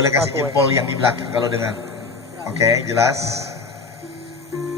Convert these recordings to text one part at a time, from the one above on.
Boleh kasih jempol yang di belakang kalau dengar. Oke, jelas.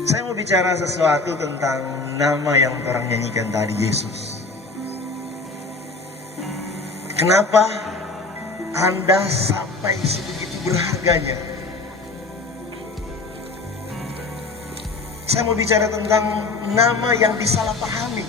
Saya mau bicara sesuatu tentang nama yang orang nyanyikan tadi, Yesus. Kenapa Anda sampai sebegitu berharganya? Saya mau bicara tentang nama yang disalahpahami.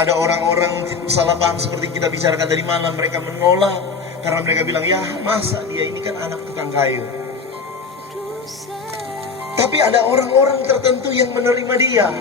Ada orang-orang salah paham seperti kita bicarakan tadi malam. Mereka menolak karena mereka bilang, ya masa dia ini kan anak tukang kayu. Tapi ada orang-orang tertentu yang menerima dia.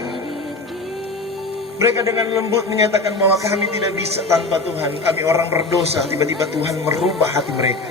Mereka dengan lembut menyatakan bahwa kami tidak bisa tanpa Tuhan. Kami orang berdosa. Tiba-tiba Tuhan merubah hati mereka.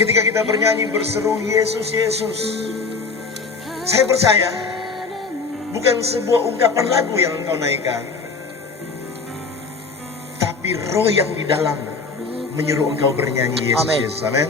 Ketika kita bernyanyi berseru Yesus, Yesus, saya percaya bukan sebuah ungkapan lagu yang engkau naikkan, tapi roh yang di dalam menyuruh engkau bernyanyi Yesus, Amen. Yesus. Amin.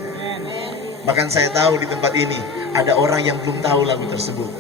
Bahkan saya tahu di tempat ini ada orang yang belum tahu lagu tersebut.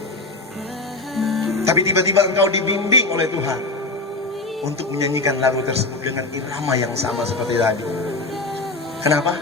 Tapi tiba-tiba engkau dibimbing oleh Tuhan untuk menyanyikan lagu tersebut dengan irama yang sama seperti tadi. Kenapa?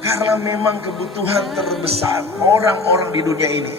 Karena memang kebutuhan terbesar orang-orang di dunia ini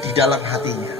di dalam hatinya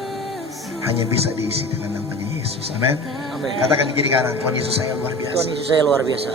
hanya bisa diisi dengan namanya Yesus. Amin. Amin. Katakan di kiri kanan, Tuhan Yesus saya luar biasa. Tuhan Yesus saya luar biasa.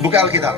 Buka Alkitab.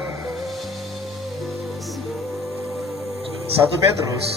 1 Petrus.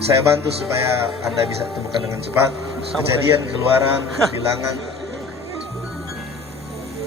Saya bantu supaya Anda bisa temukan dengan cepat. Kejadian, Keluaran, Bilangan.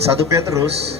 1 Petrus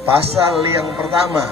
pasal yang pertama,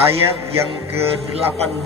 ayat yang ke-18.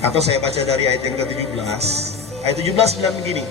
Atau saya baca dari ayat yang ke-17. Ayat 17 bilang begini.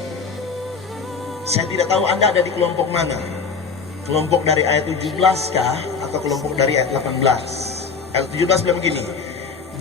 Saya tidak tahu Anda ada di kelompok mana. Kelompok dari ayat 17 kah? Atau kelompok dari ayat 18? Ayat 17 bilang begini.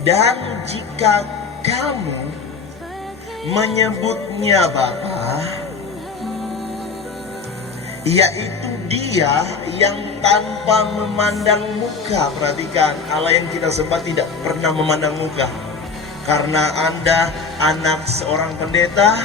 Dan jika kamu menyebutnya Bapa, yaitu Dia yang tanpa memandang muka. Perhatikan, Allah yang kita sembah tidak pernah memandang muka. Karena Anda anak seorang pendeta,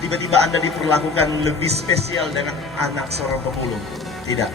tiba-tiba Anda diperlakukan lebih spesial dengan anak seorang pemulung. Tidak.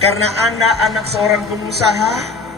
Karena Anda anak seorang pengusaha,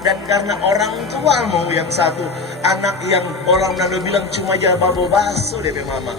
dan karena orang tuamu yang satu anak yang orang Nando bilang cuma aja babo baso deh mama.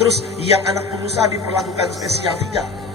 Terus yang anak pengusaha diperlakukan spesial. Tidak.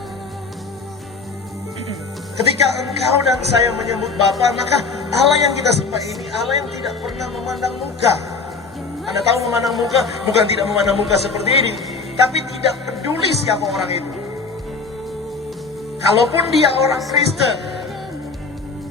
Ketika engkau dan saya menyebut Bapa, maka Allah yang kita sembah ini Allah yang tidak pernah memandang muka. Anda tahu memandang muka bukan tidak memandang muka seperti ini, tapi tidak peduli siapa orang itu. Kalaupun dia orang Kristen,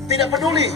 tidak peduli.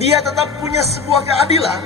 Dia tetap punya sebuah keadilan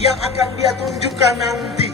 yang akan dia tunjukkan nanti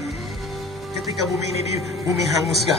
ketika bumi ini bumi hanguskan.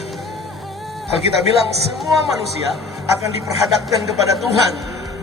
Alkitab bilang semua manusia akan diperhadapkan kepada Tuhan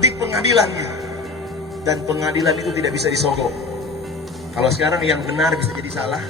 di pengadilannya. Dan pengadilan itu tidak bisa disogok. Kalau sekarang yang benar bisa jadi salah,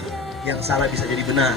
yang salah bisa jadi benar.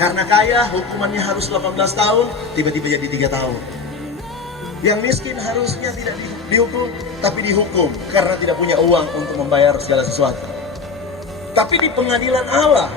Karena kaya hukumannya harus 18 tahun, tiba-tiba jadi 3 tahun. Yang miskin harusnya tidak dihukum, tapi dihukum karena tidak punya uang untuk membayar segala sesuatu. Tapi di pengadilan Allah,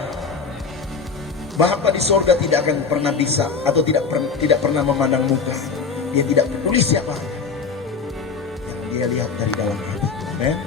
Bapa di sorga tidak akan pernah bisa atau tidak pernah memandang muka. Dia tidak peduli siapa yang dia lihat dari dalam hati. Amen.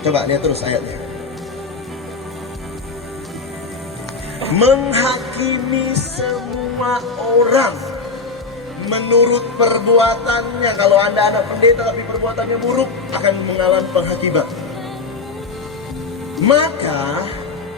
Coba lihat terus ayatnya. Menghakimi semua orang menurut perbuatannya. Kalau Anda anak pendeta tapi perbuatannya buruk, akan mengalami penghakiman. Maka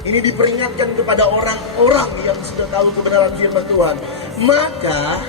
ini diperingatkan kepada orang-orang yang sudah tahu kebenaran firman Tuhan. Maka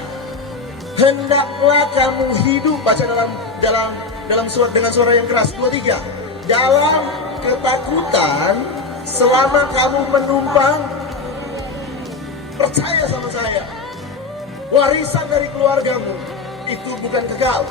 hendaklah kamu hidup, baca dalam surat dengan suara yang keras, 2-3. Dalam ketakutan selama kamu menumpang, percaya sama saya, warisan dari keluargamu itu bukan kekal.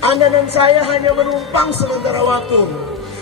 Anda dan saya hanya menumpang sementara waktu.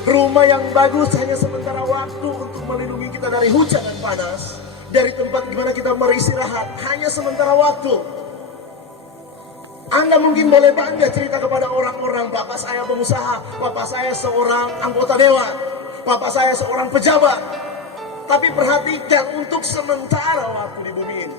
Rumah yang bagus hanya sementara waktu untuk melindungi kita dari hujan dan panas. Dari tempat di mana kita beristirahat hanya sementara waktu. Anda mungkin boleh bangga cerita kepada orang-orang, bapak saya pengusaha, bapak saya seorang anggota dewan, bapak saya seorang pejabat. Tapi perhatikan, untuk sementara waktu di bumi ini,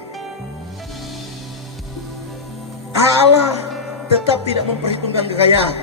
Allah tetap tidak memperhitungkan kekayaan.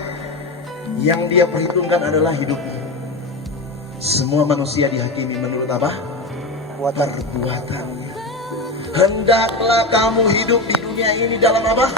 Yang dia perhitungkan adalah hidupmu. Semua manusia dihakimi menurut apa? Perbuatannya. Hendaklah kamu hidup di dunia ini dalam apa?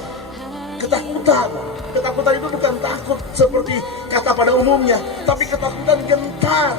Ketakutan. Ketakutan itu bukan takut seperti kata pada umumnya, tapi ketakutan gentar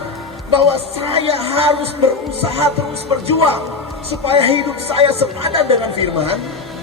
bahwa saya harus berusaha terus berjuang supaya hidup saya sepadan dengan firman,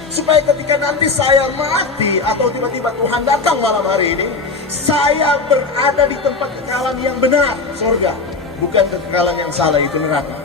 supaya ketika nanti saya mati atau tiba-tiba Tuhan datang malam hari ini, saya berada di tempat kekekalan yang benar, surga, bukan kekekalan yang salah, itu neraka.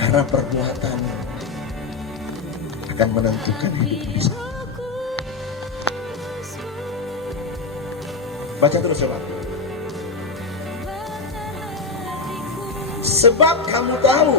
Karena perbuatan akan menentukan hidup bisa. Baca terus coba. Sebab kamu tahu,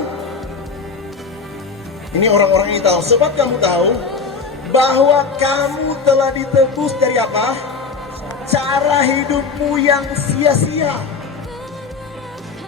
ini orang-orang ini tahu, sebab kamu tahu bahwa kamu telah ditebus dari apa? Cara hidupmu yang sia-sia.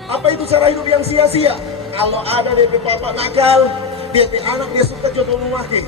Apa itu cara hidup yang sia-sia? Kalau ada DP papa nakal, DP anak dia suka jodoh memaki,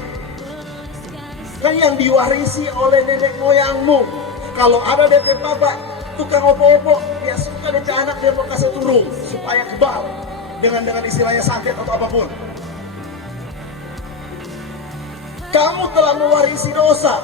kan yang diwarisi oleh nenek moyangmu. Kalau ada DP papa tukang opo-opo, dia suka DP anak dia mau kasih turun supaya kebal dengan istilahnya santet atau apapun. Kamu telah mewarisi dosa.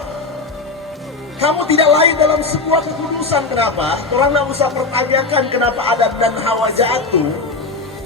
Kamu tidak lahir dalam sebuah kekudusan. Kenapa? Orang tidak usah pertanyakan kenapa Adam dan Hawa jatuh.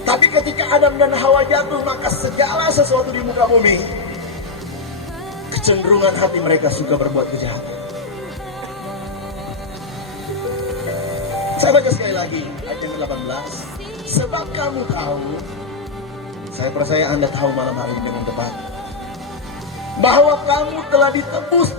Tapi ketika Adam dan Hawa jatuh, maka segala sesuatu di muka bumi, kecenderungan hati mereka suka berbuat kejahatan. Saya baca sekali lagi ayat yang 18. Sebab kamu tahu, saya percaya Anda tahu malam hari ini dengan tepat, bahwa kamu telah ditebus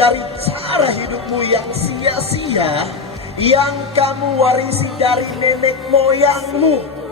dari cara hidupmu yang sia-sia, yang kamu warisi dari nenek moyangmu.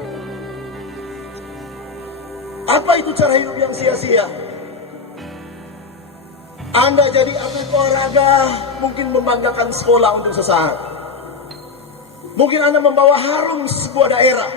Apa itu cara hidup yang sia-sia? Anda jadi atlet olahraga, mungkin membanggakan sekolah untuk sesaat. Mungkin Anda membawa harum sebuah daerah.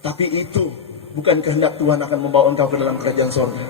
Tapi itu bukan kehendak Tuhan akan membawa engkau ke dalam kerajaan surga.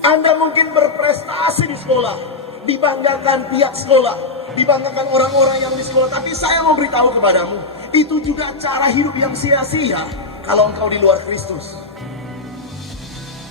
Anda mungkin berprestasi di sekolah, dibanggakan pihak sekolah, dibanggakan orang-orang yang di sekolah. Tapi saya mau beritahu kepadamu, itu juga cara hidup yang sia-sia kalau engkau di luar Kristus.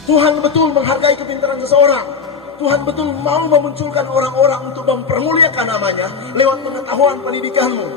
Tuhan betul menghargai kepintaran seseorang. Tuhan betul mau memunculkan orang-orang untuk mempermuliakan namanya lewat pengetahuan pendidikanmu.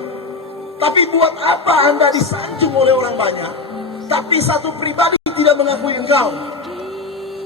Tapi buat apa Anda disanjung oleh orang banyak, tapi satu pribadi tidak mengakui engkau?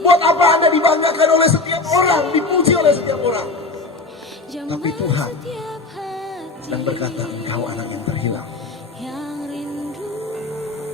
Buat apa Anda dibanggakan oleh setiap orang, dipuji oleh setiap orang, tapi Tuhan sedang berkata engkau anak yang terhilang.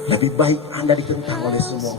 Lebih baik Anda ditentang oleh semua,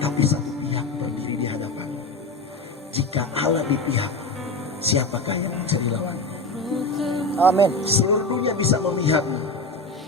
tapi satu pihak berdiri di hadapan. Jika Allah di pihak, siapakah yang mencari lawan? Amin. Seluruh dunia bisa memihakmu,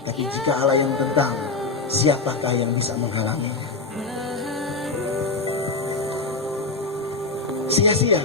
tapi jika Allah yang tentang, siapakah yang bisa menghalangi? Sia-sia.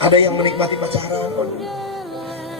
Ada yang menikmati pacaran.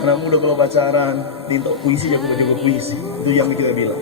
Anak muda kalau pacaran, tintok puisi, jago puisi. Itu yang kita bilang.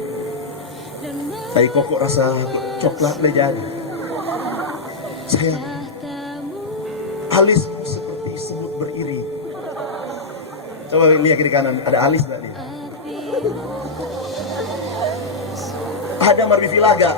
Tai kokok rasa coklat jadi. Sayang, alismu seperti semut beriri. Coba lihat kiri kanan, ada alis nggak nih? Ada marbivilaga.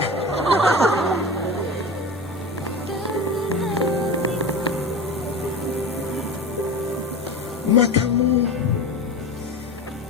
Matamu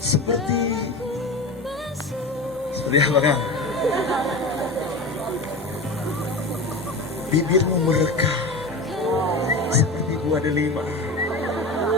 seperti apa kan? Bibirmu merekah seperti buah delima.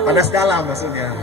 Panas dalam maksudnya.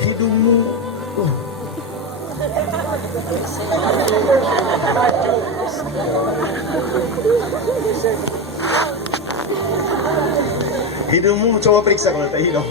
Hidungmu hidungmu coba periksa kalau tak hidung.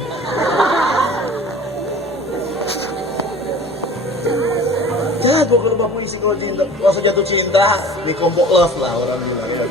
Bagus kalau bapak isi kalau cinta, kalau jatuh cinta, ini kompok love lah orang bilang.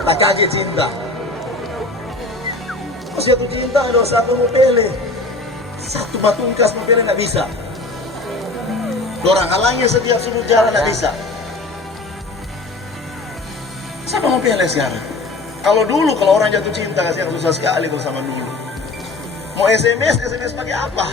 Tak kaget cinta. Kalau jatuh cinta ada satu mau pele, satu batungkas mau pele nggak bisa. Orang halangnya setiap sudut jalan nggak bisa. Siapa mau pele sekarang? Kalau dulu kalau orang jatuh cinta kasih yang susah sekali kalau sama dulu. Mau SMS pakai apa?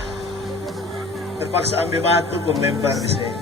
Terpaksa ambil batu, kau lempar di sini.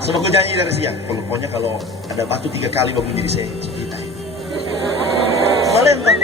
Sebab aku janji dari siang, pokoknya kalau ada batu 3 kali bangun jadi saya cerita. Sama lempar.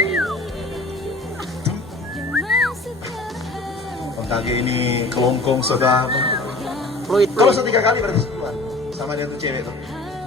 Kontaknya ini kelongkong sudah apa? Kalau 3 kali berarti keluar. Sama dia tuh cewek tuh,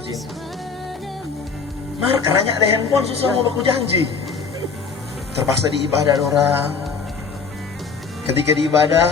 cinta. Mar, karena ada handphone susah mau aku janji. Terpaksa di ibadah orang. Ketika di ibadah,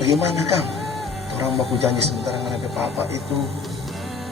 bagaimana kamu? Orang baku janji sementara menghadapi papa itu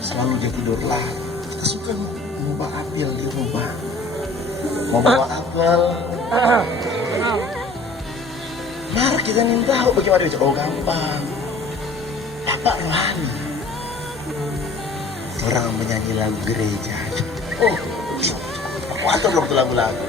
selalu dia tidur lah. Kita suka membawa apel di rumah, membawa apel. Mari kita minta tahu bagaimana dia. Oh gampang, papa rohani. Orang menyanyi lagu gereja. Oh, waktu belum lagu-lagu.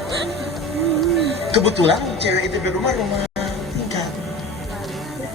Kebetulan cewek itu di rumah tingkat.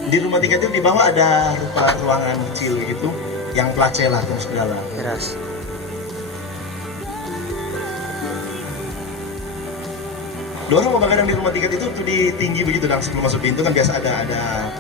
Di rumah tingkat itu di bawah ada ruangan kecil gitu yang placela terus ke dalam. Keras. Dorang mau makan di rumah tingkat itu tuh di tinggi begitu, dan sebelum masuk pintu kan biasa ada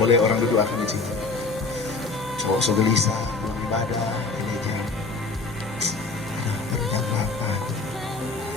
boleh orang duduk akan di situ. So gelisah, pulang ibadah, gereja. Ada apa?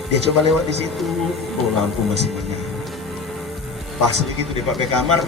Dia coba lewat di situ, oh lampu masih menyala. Pas begitu di pakai kamar,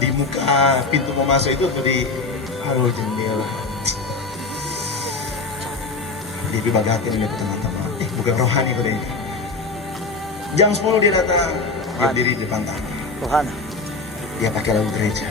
di muka pintu mau masuk itu tuh di jendela. Dia bagatin ini teman-teman. Bukan rohani kok ini. Jam 10 dia datang, berdiri di depan taman. Rohani. Dia pakai lagu gereja.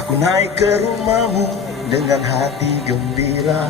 Aku naik ke rumahmu dengan hati gembira.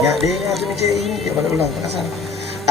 Ya dia langsung ini dia pada ulang kasar.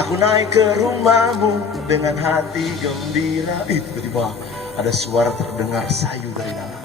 Aku naik ke rumahmu dengan hati gembira. Tiba-tiba ada suara terdengar sayu dari dalam.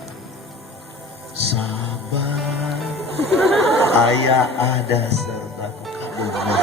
Sabar, ayah ada sertaku kamu.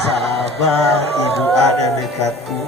Sabar, ibu ada dekatku.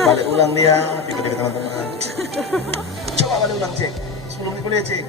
Balik ulang dia, dekat-dekat teman-teman. Coba balik ulang cek, sebelum kuliah cek.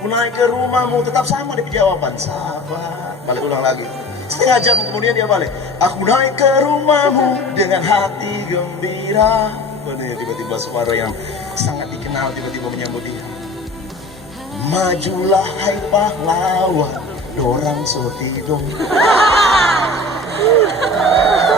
Aku naik ke rumahmu, tetap sama di jawaban. Sabar, balik ulang lagi. Setengah jam kemudian dia balik. Aku naik ke rumahmu dengan hati gembira. Tiba-tiba suara yang sangat dikenal tiba-tiba menyambut dia. Majulah hai pahlawan, dorang sotidong.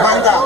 Mantap.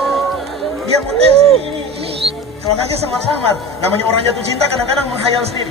Dia muter ini. Kalau nangis samar-samar. Namanya orang jatuh cinta kadang-kadang menghayal sendiri.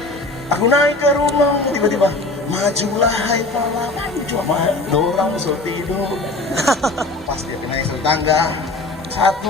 Aku naik ke rumah, tiba-tiba majulah hai pahlawan, cuma dorang sotidong. Pas dia kena yang tangga, 1,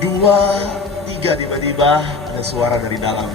2, 3, tiba-tiba ada suara dari dalam.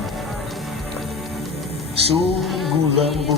Sungguh lembut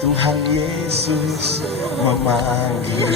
Tuhan Yesus memanggil.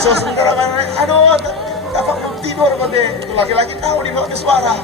So sementara aduh, dapat tidur kode. Itu laki-laki tahu dia pakai suara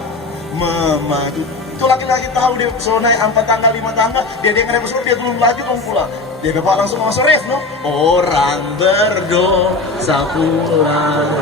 memadu. Itu laki-laki tahu dia so naik 4 tangga 5 tangga, dia ngerem suruh dia belum laju dong pulang. Dia bapak langsung masuk ref no. Orang berdosa pulang.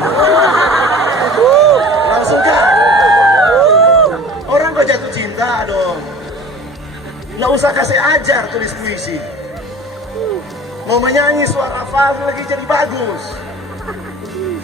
Langsung kan. Orang kok jatuh cinta dong. Nggak usah kasih ajar tulis puisi. Mau menyanyi suara Fahri lagi jadi bagus.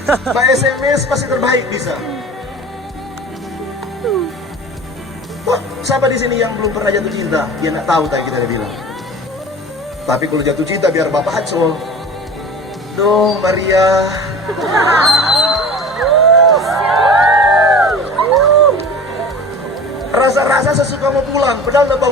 Pak SMS pasti terbaik bisa. Wah, siapa di sini yang belum pernah jatuh cinta? Dia nggak tahu tadi kita udah bilang. Tapi kalau jatuh cinta biar bapak acol. Dong Maria. Rasa-rasa sesuka mau pulang, padahal dapat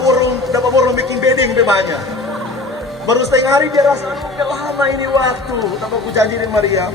borong bikin bedeng banyak. Baru setengah hari dia rasa udah lama ini waktu. Tanpa aku janji dengan Maria.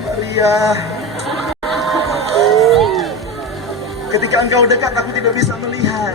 Ketika engkau dekat, aku tidak bisa melihat.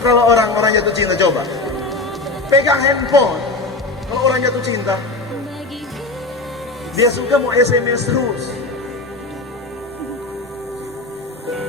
Kalau orang jatuh cinta, coba pegang handphone. Kalau orang jatuh cinta, dia suka mau SMS terus.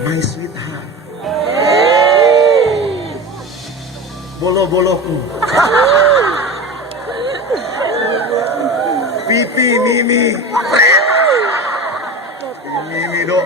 My sweetheart. Bolo-boloku. Pipi Mimi. Mimi dok.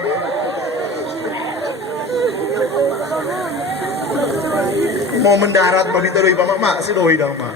Mau mendarat bagi doi mak si doi dong mak.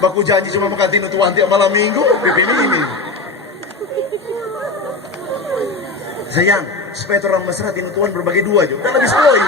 Baku janji cuma mengganti nutuan tiap malam minggu. Pipi Mimi. Sayang, supaya orang mesra tinutuan berbagi dua aja. Udah lebih doi.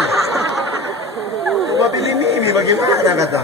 Coba pilih Mimi bagaimana kata.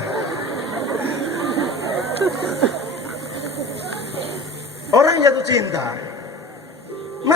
Orang jatuh cinta,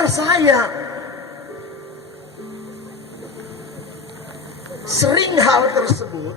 sayang. Sering hal tersebut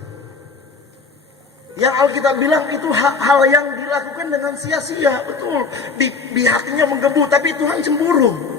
yang Alkitab bilang itu hal yang dilakukan dengan sia-sia. Betul, di hatinya menggebu, tapi Tuhan cemburu.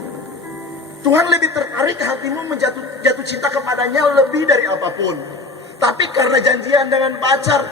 Tuhan lebih tertarik hatimu jatuh cinta kepadanya lebih dari apapun. Tapi karena janjian dengan pacar,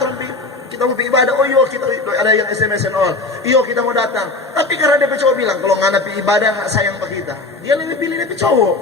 kita mau ibadah, oh iya kita ada yang SMS and all, iya kita mau datang. Tapi karena dia cowok bilang kalau nggak napi ibadah nggak sayang sama kita, dia lebih pilih dia cowok.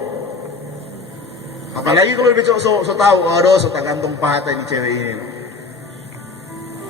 Apalagi kalau dia cowok so tahu, aduh so tak gantung paha ini cewek ini.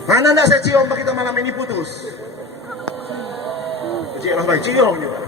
Mana ndak saya cium kita malam ini putus. Cium orang baik, cium juga.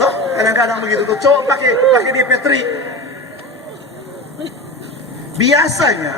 Toh kadang-kadang begitu tuh cowok pakai dia petri. Biasanya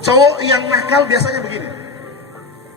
cowok yang nakal biasanya begini.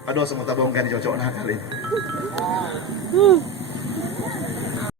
Aduh semua tabungkan cowok nakal ini.